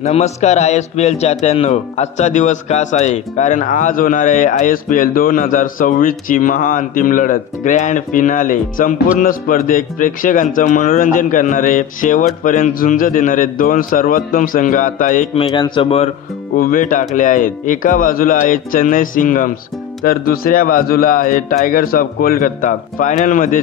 नमस्कार ISPL चाहत्यांनो, आजचा दिवस खास आहे कारण आज होणार आहे ISPL 2026 ची महाअंतिम लढत ग्रँड फिनाले। संपूर्ण स्पर्धेत प्रेक्षकांचं मनोरंजन करणारे, शेवटपर्यंत झुंज देणारे दोन सर्वोत्तम संघ आता एकमेकांसमोर उभे ठाकले आहेत। एका बाजूला आहे चेन्नई सिंघम्स तर दुसऱ्या बाजूला आहे टायगर्स ऑफ कोलकाता। फायनल मध्ये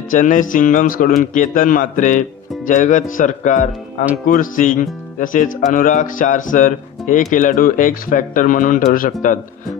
चेन्नई सिंघम्स कडून केतन मात्रे, जगत सरकार, अंकुर सिंग तसेच अनुराग शारसर हे खेळाडू एक्स फॅक्टर म्हणून ठरू शकतात,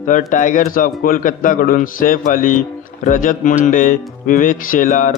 तर टायगर्स ऑफ कोलकाताकडून सैफ अली, रजत मुंडे, विवेक शेलार,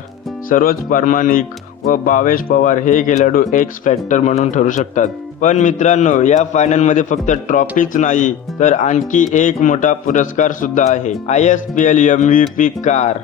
सरोज प्रामाणिक व भावेश पवार हे खेळाडू एक्स फॅक्टर म्हणून ठरू शकतात। पण मित्रांनो, या फायनलमध्ये फक्त ट्रॉफीच नाही तर आणखी एक मोठा पुरस्कार सुद्धा आहे। ISPL MVP car.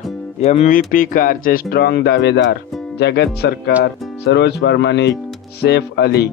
MVP कारचे स्ट्रॉंग दावेदार जगत सरकार, सरोज प्रामाणिक, सैफ अली।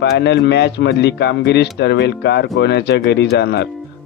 फायनल मॅच मधली कामगिरीच ठरवेल कार कोणाच्या घरी जाणार।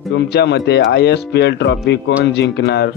तुमच्या मते ISPL ट्रॉफी कोण जिंकणार?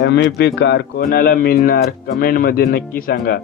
MVP कार कोणाला मिळणार? कमेंट मध्ये नक्की सांगा।